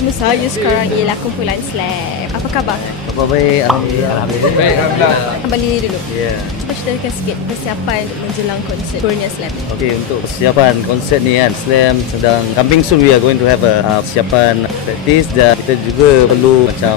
bersama saya sekarang ialah kumpulan Slam. Apa khabar? Apa baik, alhamdulillah. Baik, alhamdulillah. Abang Lily dulu. Ya. Cuba ceritakan sikit persiapan menjelang konsert Kurnia Slam. Okey, untuk persiapan konsert ni kan, Slam sedang coming soon. We are going to have a persiapan practice dan kita juga perlu macam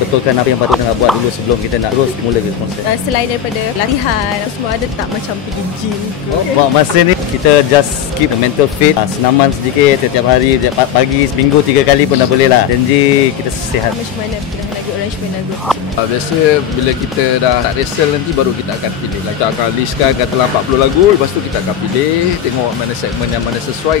betulkan apa yang patut nak buat dulu sebelum kita nak terus mula ke konsert. Selain daripada latihan, semua ada tak macam pergi gym ke? Masa ni kita just keep the mental fit. Senaman sedikit setiap hari, setiap pagi, seminggu 3 kali pun dah boleh lah. Janji kita sihat. Macam mana pilihan lagu arrangement lagu? Biasa bila kita dah tak rehearsal nanti baru kita akan pilih. Kita akan listkan katalah 40 lagu, lepas tu kita akan pilih, tengok mana segmen yang mana sesuai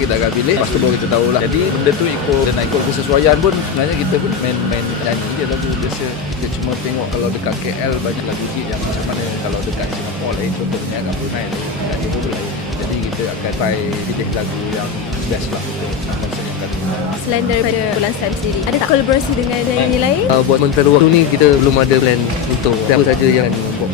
kita akan pilih. Lepas tu baru kita tahulah. Jadi benda tu ikut dan ikut kesesuaian pun sebenarnya kita pun main nyanyi je lagu. Biasa kita cuma tengok kalau dekat KL banyak lagu hit yang macam mana, kalau dekat Singapore lain, contohnya kat Brunei lain, dekat Johor lain. Jadi kita akan try pilih lagu yang best lah untuk konsert yang kali. Selain daripada Bulan Slam sendiri, ada tak kolaborasi dengan nyanyi lain? Buat sementara waktu ni kita belum ada plan untuk siapa saja yang buat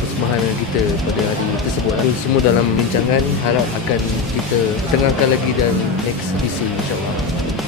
persembahan kita pada hari tersebut. Itu semua dalam bincangan, harap akan kita tengahkan lagi dan next edisi insyaAllah.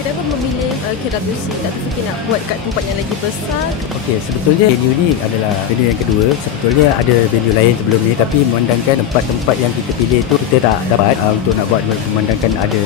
Kenapa memilih KWC? Tak fikir nak buat kat tempat yang lagi besar? Okey, sebetulnya venue ni adalah venue yang kedua. Sebetulnya ada venue lain sebelum ni, tapi memandangkan tempat-tempat yang kita pilih tu kita tak dapat untuk nak buat, memandangkan ada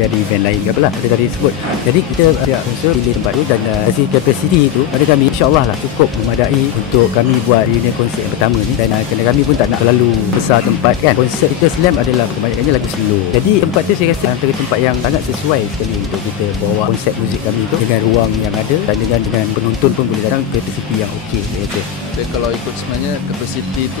event lain ke apalah kita tadi sebut. Jadi kita ada usaha pilih tempat tu dan dari capacity tu pada kami insya-Allah lah cukup memadai untuk kami buat reunion konsert yang pertama ni. Dan kerana kami pun tak nak terlalu besar tempat kan. Konsert kita Slam adalah kebanyakannya lagu slow. Jadi tempat tu saya rasa antara tempat yang sangat sesuai sekali untuk kita bawa konsep muzik kami tu dengan ruang yang ada dan dengan penonton pun boleh datang ke capacity yang okey saya rasa. Dan kalau ikut sebenarnya capacity tu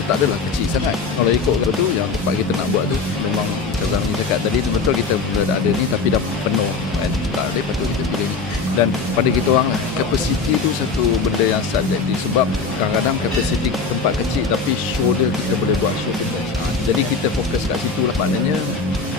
tak adalah kecil sangat. Kalau ikut tu yang tempat kita nak buat tu memang Kazam ni cakap tadi tu betul, kita dah ada ni tapi dah penuh kan. Tak ada, betul kita pilih ni. Dan pada kita orang lah, capacity tu satu benda yang subjektif sebab kadang-kadang capacity tempat kecil tapi show dia kita boleh buat show tu best. Jadi kita fokus kat situ lah, maknanya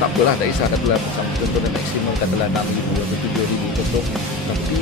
tak apalah, tak kisah katalah macam contohnya maksimum katalah 6,000 atau 7,000 contoh, tapi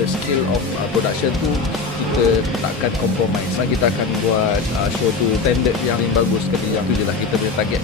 the scale of production tu kita takkan compromise. Kita akan buat show tu standard yang bagus sekali, yang tu je lah kita punya target.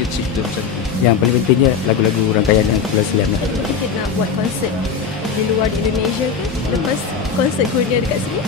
Kecil tu macam tu. Yang paling pentingnya lagu-lagu rangkaian yang Kumpulan Slam ni. Kita nak buat konsert di luar di Indonesia ke lepas konsert Kurnia dekat sini?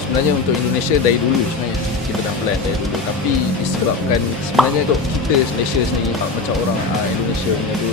Sebenarnya untuk Indonesia dari dulu sebenarnya kita dah plan dari dulu, tapi disebabkan sebenarnya untuk kita Malaysia sendiri macam orang Indonesia punya tu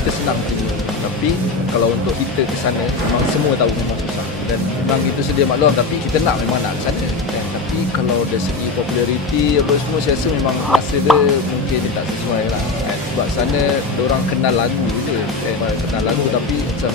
kita senang terima, tapi kalau untuk kita ke sana memang semua tahu memang susah dan memang kita sedia maklum, tapi kita nak memang nak ke sana kan? Tapi kalau dari segi populariti apa semua saya rasa memang masa dia mungkin dia tak sesuai lah kan? Sebab sana diorang kenal lagu je kan? Kenal lagu tapi macam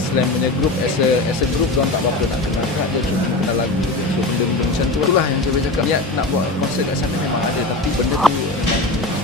Slam punya group as a group diorang tak apa-apa nak kenal kan? Dia cuma kenal lagu je. So benda-benda macam tu itulah yang saya boleh cakap, niat nak buat konsert kat sana memang ada, tapi benda tu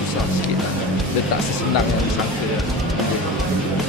susah sikit lah. Dia tak sesenang yang disangka.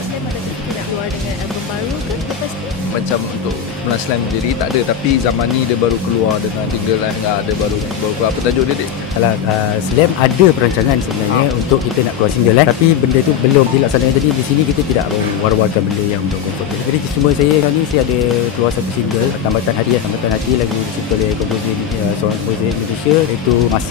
Slam ada fikir nak keluar dengan album baru ke lepas ni? Macam untuk Kumpulan Slam sendiri tak ada, tapi zaman ni dia baru keluar dengan single lah, ada baru keluar. Apa tajuk dia? Kalau Slam ada perancangan sebenarnya untuk kita nak keluar single tapi benda tu belum dilaksanakan. Jadi di sini kita tidak war-warkan benda yang belum confirm. Jadi cuma saya ada keluar satu single Tambatan Hati lagu dicipta oleh komposer seorang komposer Indonesia iaitu Mas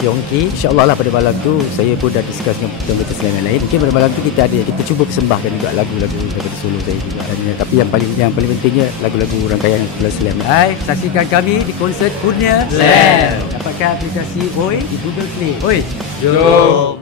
Yongki. InsyaAllah lah pada malam tu saya pun dah discuss dengan pemerintah Slam yang lain. Mungkin pada malam tu kita cuba persembahkan juga lagu-lagu daripada solo saya juga. Dan, tapi yang paling pentingnya lagu-lagu rangkaian Kumpulan Slam. Hai, saksikan kami di konsert Kurnia Slam. Dapatkan aplikasi Oi di Google Play. Oi, jom.